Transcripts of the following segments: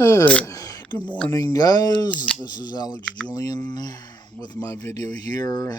Uh, Good morning, guys. This is Alex Julian with my video here.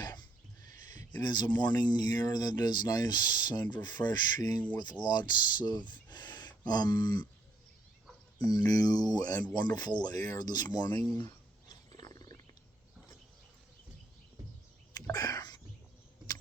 It is a morning here that is nice and refreshing with lots of um, new and wonderful air this morning.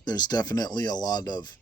There's definitely a lot of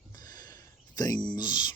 things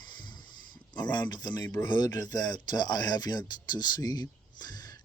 around the neighborhood that I have yet to see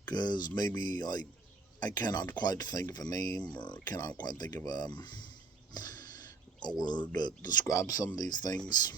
because maybe like I cannot quite think of a name or cannot quite think of a word to describe some of these things,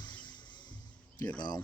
you know.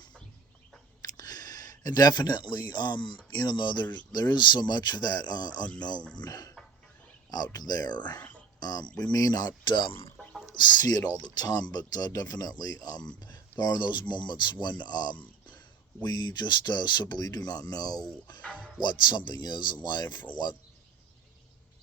And definitely, though there is so much of that unknown out there. We may not see it all the time, but definitely there are those moments when we just simply do not know what something is in life or what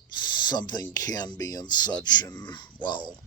something can be and such. And well,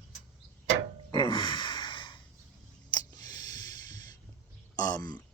um,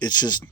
it's just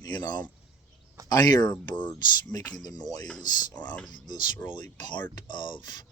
I hear birds making the noise around this early part of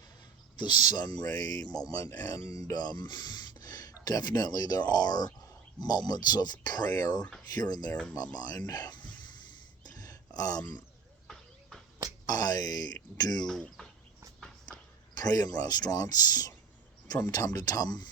the sun ray moment, and definitely there are moments of prayer here and there in my mind. Um, I do pray in restaurants from time to time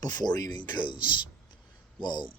before eating because, well,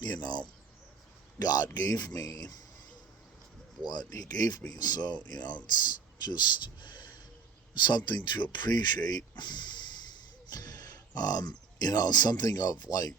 you know, God gave me what He gave me, so, it's just something to appreciate. Something of like,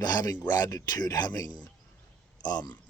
having gratitude, having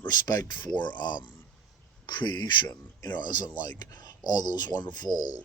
respect for creation, as in like all those wonderful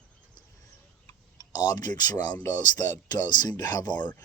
objects around us that seem to have our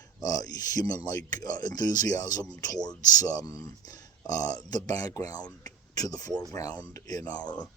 human like enthusiasm towards the background to the foreground in our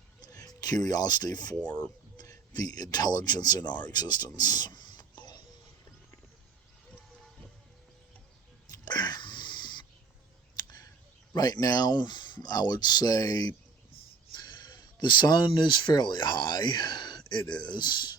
curiosity for the intelligence in our existence. Right now, I would say the sun is fairly high. It is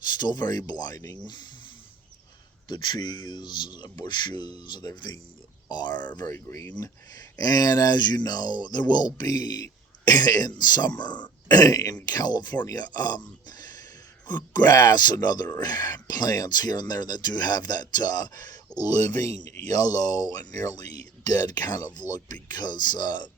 still very blinding. The trees and bushes and everything are very green. And as you know, there will be in summer in California grass and other plants here and there that do have that living yellow and nearly dead kind of look because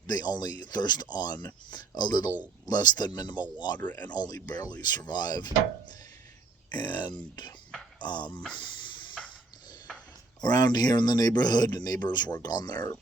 they only thirst on a little less than minimal water and only barely survive. And um, around here in the neighborhood, the neighbors work on their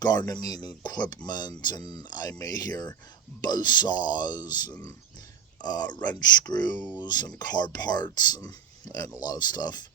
gardening equipment, and I may hear buzz saws and wrench screws and car parts and a lot of stuff.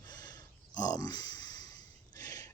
Um,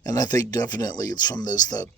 and I think definitely it's from this that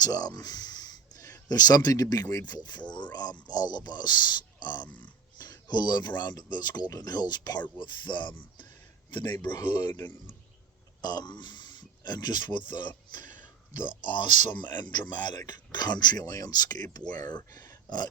there's something to be grateful for all of us who live around this Golden Hills part with the neighborhood um, and just with the awesome and dramatic country landscape where uh,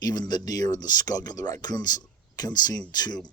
even the deer, the skunk, and the raccoons can seem to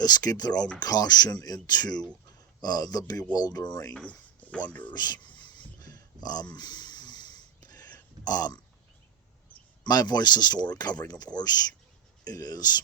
escape their own caution into the bewildering wonders. Um, um, my voice is still recovering, of course. It is.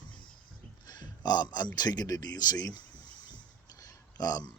I'm taking it easy. Um,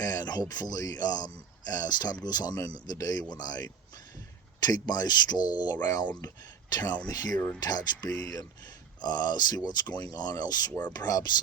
and hopefully, as time goes on in the day, when I take my stroll around town here in Tehachapi and see what's going on elsewhere, perhaps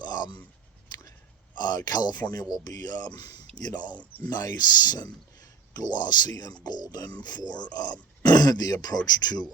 California will be, nice and glossy and golden for the approach to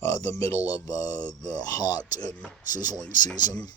the middle of the hot and sizzling season.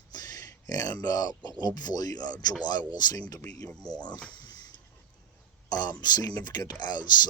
And hopefully, July will seem to be even more significant as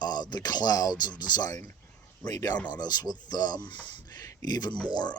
the clouds of design rain down on us with even more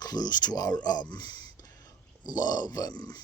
clues to our love and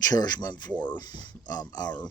cherishment for our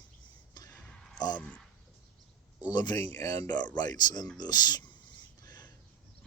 um, living and rights in this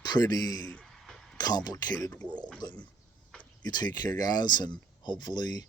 pretty complicated world. And you take care, guys, and hopefully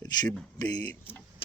it should be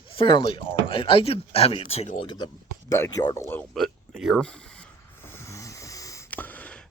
fairly alright. I could have you take a look at the backyard a little bit here.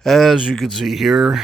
As you can see here,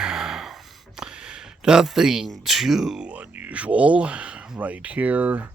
nothing too unusual right here.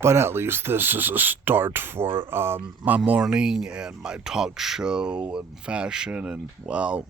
But at least this is a start for my morning and my talk show and fashion. And, well,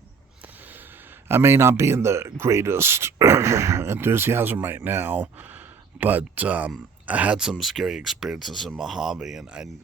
I may not be in the greatest enthusiasm right now, but I had some scary experiences in Mojave and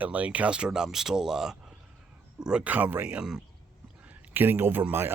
Lancaster, and I'm still recovering and getting over my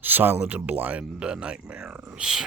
silent and blind nightmares.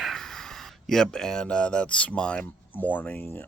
Yep, and that's my morning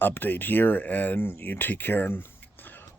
update here, and you take care, and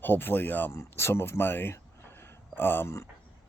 hopefully some of my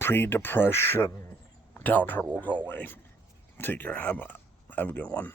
pre-depression downturn will go away. Take care. Have a good one.